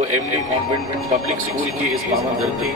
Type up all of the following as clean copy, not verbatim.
वो MD convent public school की इस पावन धरती,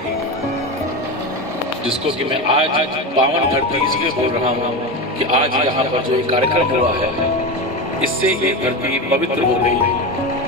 जिसको कि मैं आज पावन धरती इसलिए बोल रहा हूँ कि आज यहाँ पर जो एक कार्यक्रम हुआ है, इससे ये धरती पवित्र हो गई,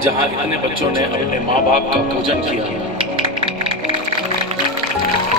जहाँ इतने बच्चों ने अपने माँ बाप का पूजन किया।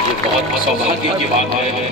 ये बहुत सौभाग्य की बात है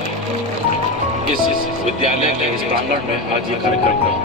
इस विद्यालय के इस प्रांगण में आज ये कार्यक्रम हुआ।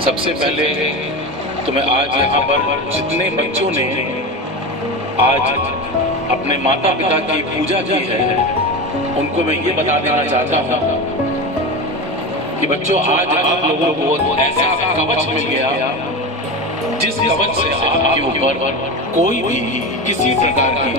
सबसे पहले तो मैं आज यहाँ पर जितने बच्चों ने आज अपने माता पिता की पूजा की है, उनको मैं ये बता देना चाहता हूँ कि बच्चों, आज आप लोगों को ऐसा कवच मिल गया जिस कवच से आपके ऊपर कोई भी किसी प्रकार की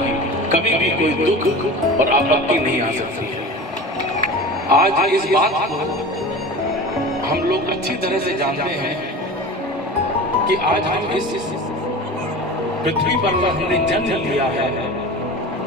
कभी भी कोई दुख और आपत्ति नहीं आ सकती है। आज इस बात को हम लोग अच्छी तरह से जानते हैं कि आज हम इस पृथ्वी पर हमने जन्म लिया है,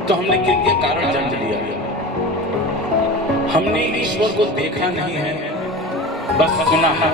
तो हमने किनके कारण जन्म लिया है? हमने ईश्वर को देखा नहीं है, बस सुना है।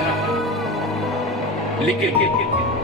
लेकिन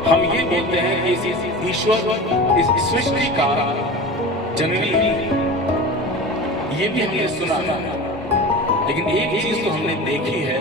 हम ये बोलते हैं कि इस ईश्वर, इस सृष्टि का जननी, ये भी हमने सुना है। लेकिन एक चीज तो हमने देखी है,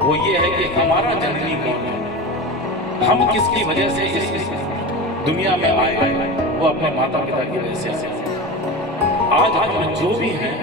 वो ये है कि हमारा जननी कौन है, हम किसकी वजह से इस दुनिया में आए, वो अपने माता पिता की वजह से। आज हम जो भी हैं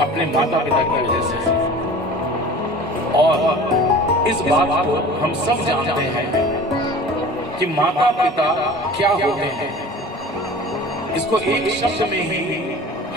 अपने माता पिता की वजह से, और इस बात को हम सब जानते हैं कि माता पिता क्या होते हैं। इसको एक शब्द में ही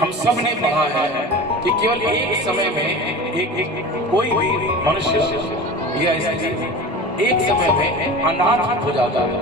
हम सब ने पढ़ा है कि केवल एक समय में एक कोई भी मनुष्य या स्त्री एक समय में अनाथ हो जाता है।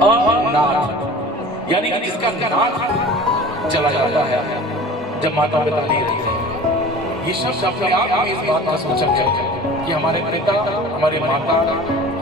अनाथ यानी कि जिसका नाथ चला जाता है जब माता पिता नहीं रहते। ये शब्द अपने आप में इस बात का सूचक है कि हमारे पिता, हमारे माता,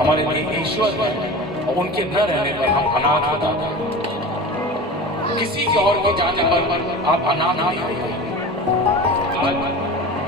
हमारे लिए ईश्वर है, और उनके न रहने पर हम अनाथ हो जाते हैं। किसी के और के जाने पर आप अनाथ नहीं होते।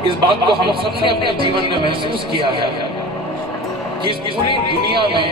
इस बात को हम सबने अपने जीवन में महसूस किया है कि इस पूरी दुनिया में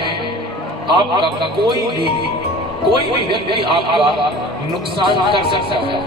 आपका कोई भी व्यक्ति आपका नुकसान कर सकता है।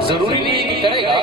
जरूरी नहीं कि करेगा,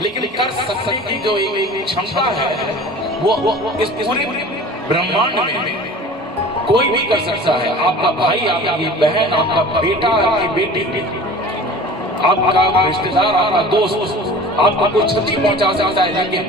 लेकिन कर सकने की जो एक क्षमता है वो इस पूरे ब्रह्मांड में कोई भी कर सकता है। आपका भाई, आपकी बहन, आपका बेटा, आपकी बेटी, आपका रिश्तेदार, आपका दोस्त आपको कोई क्षति पहुंचा सकता है। लेकिन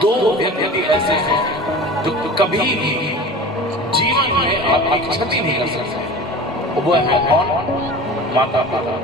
दो व्यक्ति ऐसे हैं जो कभी भी जीवन में आपकी क्षति नहीं कर सकते। वो है कौन? माता पिता।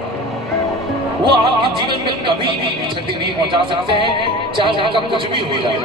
वो आपके जीवन में कभी भी क्षति नहीं पहुंचा सकते हैं, चाहे उनका कुछ भी हो जाए।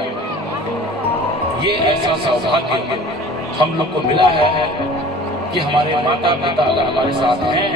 ये ऐसा सौभाग्य हम लोग को मिला है कि हमारे माता पिता अगर हमारे साथ हैं,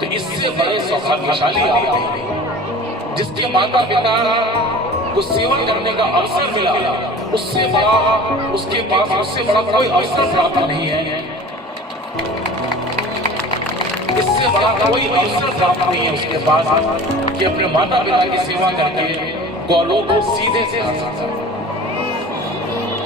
तो इससे बड़े सौभाग्यशाली आप हैं। जिसके माता पिता को सेवन करने का अवसर मिला, उससे बड़ा उसके पास उससे बड़ा कोई अवसर प्राप्त नहीं है। इससे बड़ा कोई अवसर प्राप्त नहीं है उसके पास कि अपने माता पिता की सेवा करके गौलोक को सीधे से आ सकता है।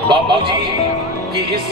बाबूजी की इस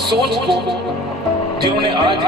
सोच को, जिन्होंने आज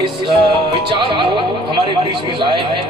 इस विचार को हमारे बीच में लाए हैं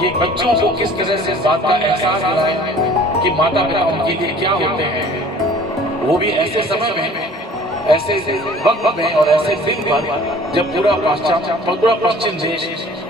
कि बच्चों को किस तरह से इस बात का एहसास दिलाए कि माता पिता उनके लिए क्या होते हैं, वो भी ऐसे समय में, ऐसे वक्त में और ऐसे दिन पर जब पूरा पश्चिम देश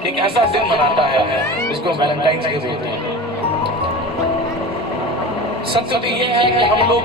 एक ऐसा दिन मनाता है जिसको वैलेंटाइंस डे बोलते हैं। सत्य तो यह है कि हम लोग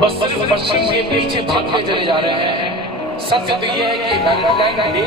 बस सिर्फ पश्चिम के पीछे भागते चले जा रहे हैं। सत्य तो यह है कि वैलेंटाइन डे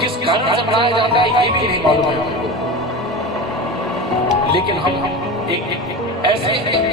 किस कारण से मनाया जाता है ये भी नहीं मालूम है हमको। लेकिन हम एक ऐसे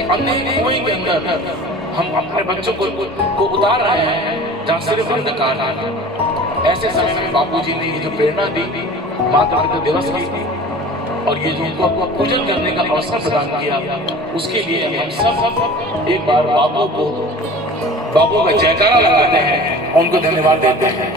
अंधेरे कुएं के अंदर हम अपने बच्चों को उतार रहे हैं जहाँ सिर्फ अंधकार है। ऐसे समय में बापूजी ने ये जो प्रेरणा दी माता पिता दिवस की, और ये जो उनको पूजन करने का अवसर प्रदान किया, उसके लिए हम सब एक बार बाबू का जयकारा लगाते हैं और उनको धन्यवाद देते हैं।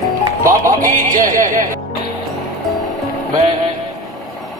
बाबू की जय। मैं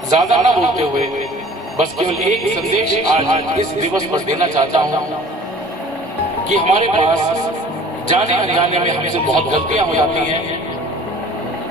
ज्यादा ना बोलते हुए बस केवल एक संदेश आज इस दिवस पर देना चाहता हूँ कि हमारे पास जाने अनजाने में हमसे बहुत गलतियां हो जाती हैं,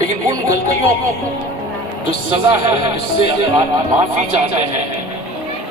लेकिन उन गलतियों को जो सजा है, उससे अगर आप माफी चाहते हैं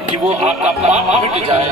कि वो आपका पाप मिट जाए,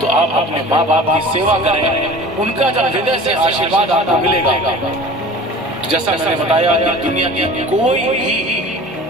तो आप अपने माँ बाप की सेवा करें। उनका जब हृदय से आशीर्वाद आपको मिलेगा, जैसा मैंने बताया कि दुनिया की कोई भी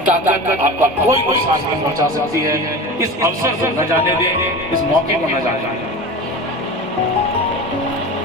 ताकत आपका कोई नुकसान नहीं पहुंचा सकती है। इस अवसर को न जाने दें, इस मौके को न जाने दें।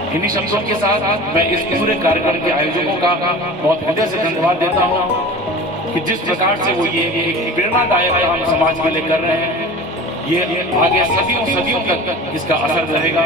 इन्हीं शब्दों के साथ मैं इस पूरे कार्यक्रम के आयोजकों का बहुत हृदय से धन्यवाद देता हूं कि जिस प्रकार से वो ये एक प्रेरणादायक काम समाज के लिए कर रहे हैं, ये आगे सदियों सदियों तक इसका असर रहेगा।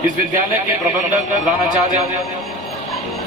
इस विद्यालय के प्रबंधक, प्रधानाचार्य,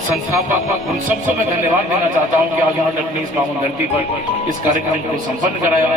संस्थापक, उन सबको मैं धन्यवाद देना चाहता हूं कि आज उन्होंने अपनी इस पावन धरती पर इस कार्यक्रम को संपन्न कराया।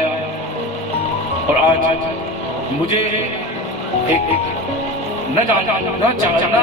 और आज मुझे एक न जानना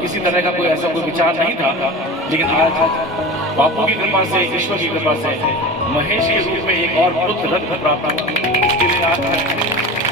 किसी तरह का कोई ऐसा कोई विचार नहीं था, लेकिन आज बापू की कृपा से, ईश्वर की कृपा से महेश के रूप में एक और पुत्र रत्न प्राप्त हुआ। इसके लिए आज मैं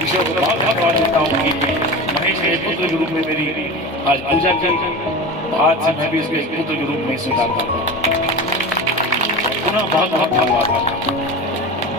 ईश्वर को बहुत धन्यवाद देता हूँ कि महेश ने पुत्र के रूप में मेरी आज पूजा की। आज से मैं भी इसको एक पुत्र के रूप में स्वीकार करता हूँ। पुनः बहुत बहुत धन्यवाद।